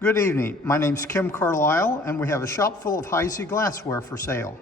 Good evening. My name's Kim Carlisle, and we have a shop full of Heisey glassware for sale.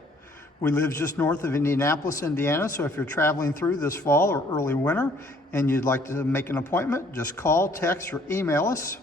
We live just north of Indianapolis, Indiana, so if you're traveling through this fall or early winter and you'd like to make an appointment, just call, text, or email us.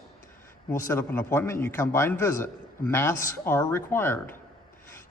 We'll set up an appointment and you come by and visit. Masks are required.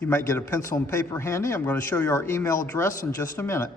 You might get a pencil and paper handy. I'm going to show you our email address in just a minute.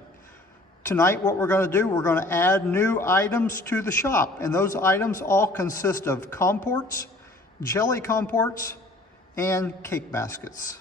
Tonight, what we're going to do, we're going to add new items to the shop, and those items all consist of comports, jelly comports, and cake baskets.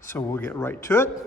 So we'll get right to it.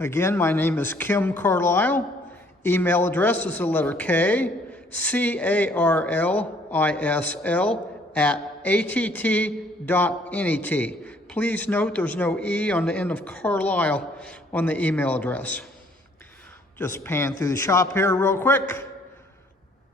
Again, my name is Kim Carlisle. Email address is the letter K, CARLISL @att.net. Please note there's no E on the end of Carlisle on the email address. Just pan through the shop here real quick.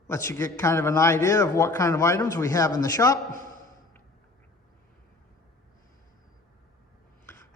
Lets you get kind of an idea of what kind of items we have in the shop.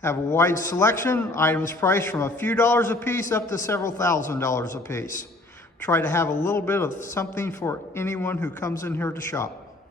Have a wide selection, items priced from a few dollars a piece up to several $1,000s a piece. Try to have a little bit of something for anyone who comes in here to shop.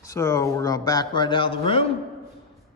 So we're going to back right out of the room.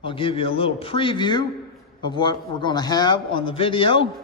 I'll give you a little preview of what we're going to have on the video,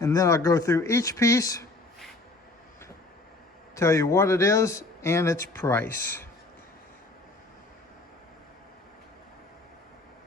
and then I'll go through each piece, tell you what it is and its price.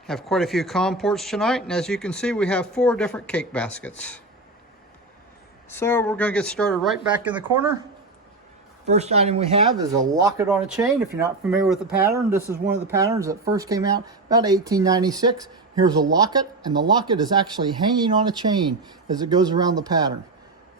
Have quite a few comports tonight, and as you can see, we have 4 different cake baskets. So we're going to get started right back in the corner. First item we have is a locket on a chain. If you're not familiar with the pattern, this is one of the patterns that first came out about 1896. Here's a locket, and the locket is actually hanging on a chain as it goes around the pattern.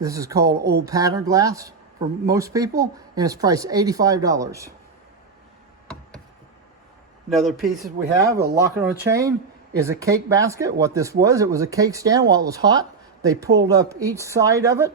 This is called old pattern glass for most people, and it's priced $85. Another piece we have, a locket on a chain, is a cake basket. What this was, it was a cake stand while it was hot. They pulled up each side of it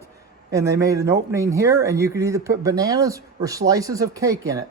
and they made an opening here, and you could either put bananas or slices of cake in it.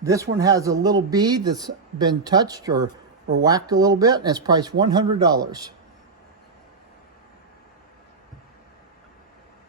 This one has a little bead that's been touched or whacked a little bit, and it's priced $100.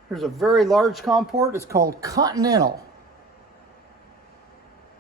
Here's a very large comport. It's called Continental.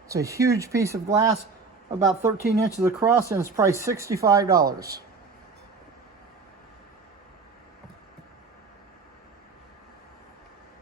It's a huge piece of glass, about 13 inches across, and it's priced $65.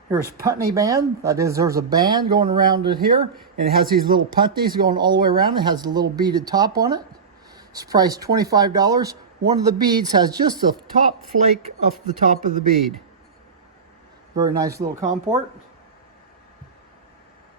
Here's Putney band. That is, there's a band going around it here, and it has these little punties going all the way around. It has a little beaded top on it. It's priced $25. One of the beads has just the top flake off the top of the bead. Very nice little comport.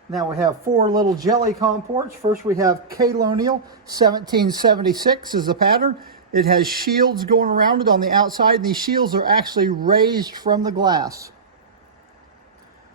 Now we have 4 little jelly comports. First we have Colonial 1776 is the pattern. It has shields going around it on the outside, and these shields are actually raised from the glass.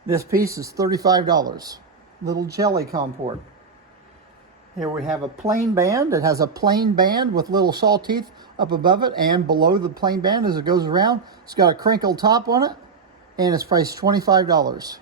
This piece is $35. Little jelly comport. Here we have a plain band. It has a plain band with little saw teeth up above it and below the plain band as it goes around. It's got a crinkled top on it, and it's priced $25.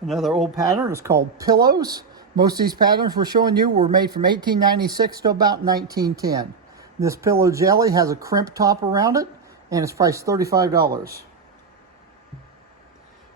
Another old pattern is called Pillows. Most of these patterns we're showing you were made from 1896 to about 1910. This pillow jelly has a crimp top around it, and it's priced $35.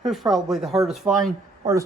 Here's probably the hardest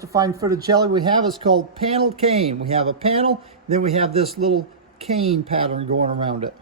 to find foot of jelly we have. It's called Panel Cane. We have a panel, then we have this little cane pattern going around it,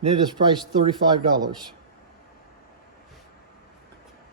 and it is priced $35.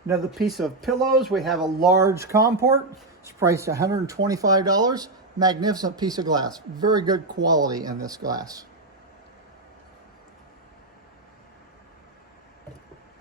Another piece of pillows, we have a large comport. It's priced $125. Magnificent piece of glass. Very good quality in this glass.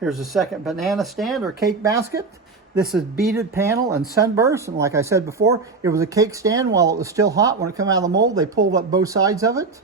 Here's a second banana stand or cake basket. This is beaded panel and sunburst, and like I said before, it was a cake stand while it was still hot. When it came out of the mold, they pulled up both sides of it,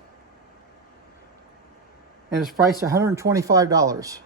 and it's priced $125.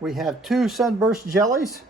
We have 2 sunburst jellies.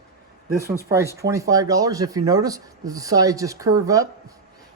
This one's priced $25. If you notice, the sides just curve up.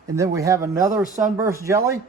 And then we have another sunburst jelly,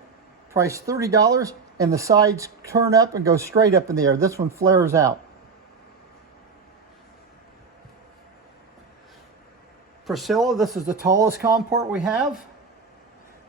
priced $30, and the sides turn up and go straight up in the air. This one flares out. Priscilla, this is the tallest comport we have.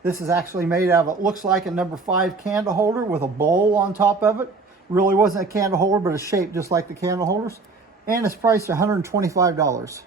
This is actually made out of, it looks like a number 5 candle holder with a bowl on top of it. Really wasn't a candle holder, but it's shaped just like the candle holders. And it's priced $125.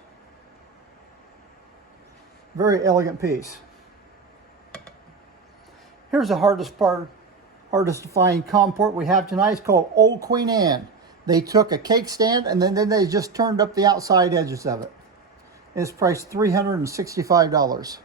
Very elegant piece. Here's the hardest to find comport we have tonight. It's called Old Queen Anne. They took a cake stand and then they just turned up the outside edges of it. It's priced $365.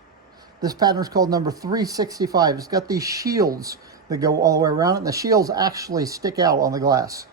This pattern is called number 365. It's got these shields that go all the way around it, and the shields actually stick out on the glass.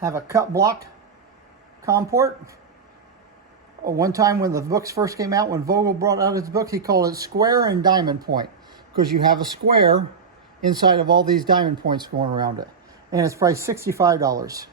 Have a cut block comport. One time when the books first came out, when Vogel brought out his book, he called it square and diamond point, because you have a square inside of all these diamond points going around it. And it's priced $65.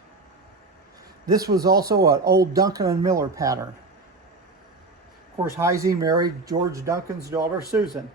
This was also an old Duncan and Miller pattern. Of course, Heisey married George Duncan's daughter, Susan.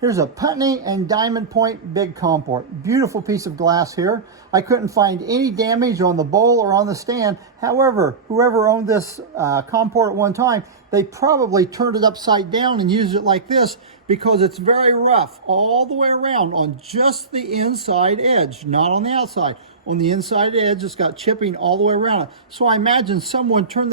Here's a Putney and Diamond Point big comport. Beautiful piece of glass here. I couldn't find any damage on the bowl or on the stand. However, whoever owned this comport at one time, they probably turned it upside down and used it like this because it's very rough all the way around on just the inside edge, not on the outside. On the inside edge, it's got chipping all the way around it. So I imagine someone turned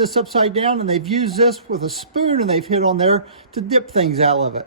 this upside down and they've used this with a spoon and they've hit on there to dip things out of it.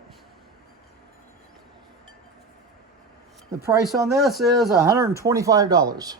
The price on this is $125.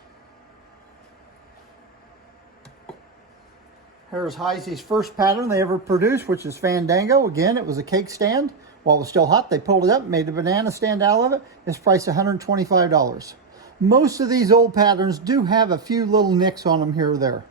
Here's Heisey's first pattern they ever produced, which is Fandango. Again, it was a cake stand. While it was still hot, they pulled it up, made a banana stand out of it. It's priced $125. Most of these old patterns do have a few little nicks on them here or there.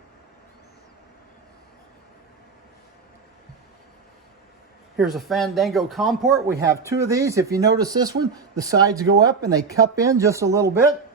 Here's a Fandango comport. We have two of these. If you notice this one, the sides go up and they cup in just a little bit.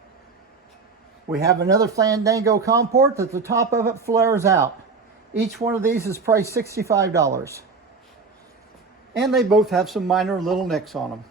We have another Fandango comport that the top of it flares out. Each one of these is priced $65. And they both have some minor little nicks on them.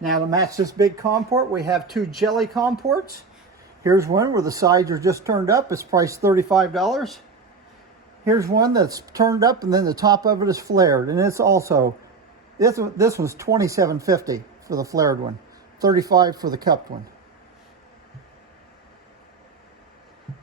Now to match this big comport, we have two jelly comports. Here's one where the sides are just turned up. It's priced $35. Here's one that's turned up and then the top of it is flared. And it's also, this one's $27.50 for the flared one, $35 for the cupped one.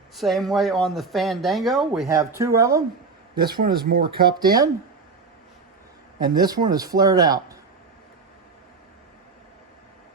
Same way on the Fandango, we have two of them. This one is more cupped in and this one is flared out.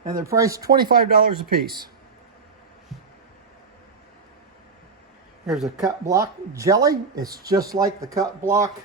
And they're priced $25 a piece. Here's a cut block jelly. It's just like the cut block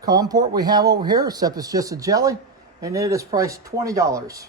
comport we have over here, except it's just a jelly, and it is priced $20.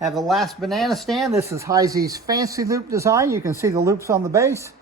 Have the last banana stand. This is Heisey's fancy loop design. You can see the loops on the base.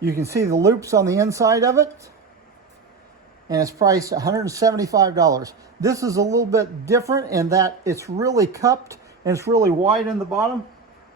You can see the loops on the inside of it. And it's priced $175. This is a little bit different in that it's really cupped and it's really wide in the bottom.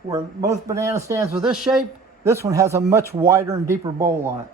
Where most banana stands are this shape, this one has a much wider and deeper bowl on it.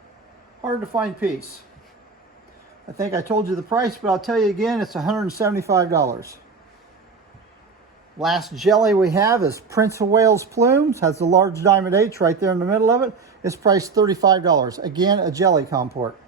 Hard to find piece. I think I told you the price, but I'll tell you again, it's $175. Last jelly we have is Prince of Wales Plumes. Has the large diamond H right there in the middle of it. It's priced $35. Again, a jelly comport.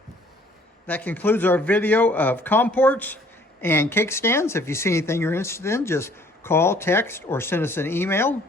That concludes our video of comports and cake stands. If you see anything you're interested in, just call, text, or send us an email.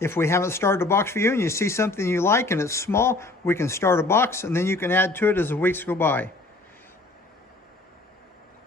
If we haven't started a box for you and you see something you like and it's small, we can start a box and then you can add to it as the weeks go by.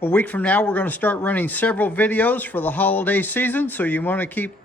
A week from now, we're going to start running several videos for the holiday season, so you want to keep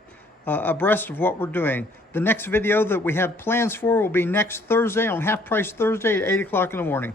abreast of what we're doing. The next video that we have plans for will be next Thursday on Half Price Thursday at 8 o'clock in the morning.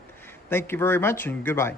Thank you very much and goodbye.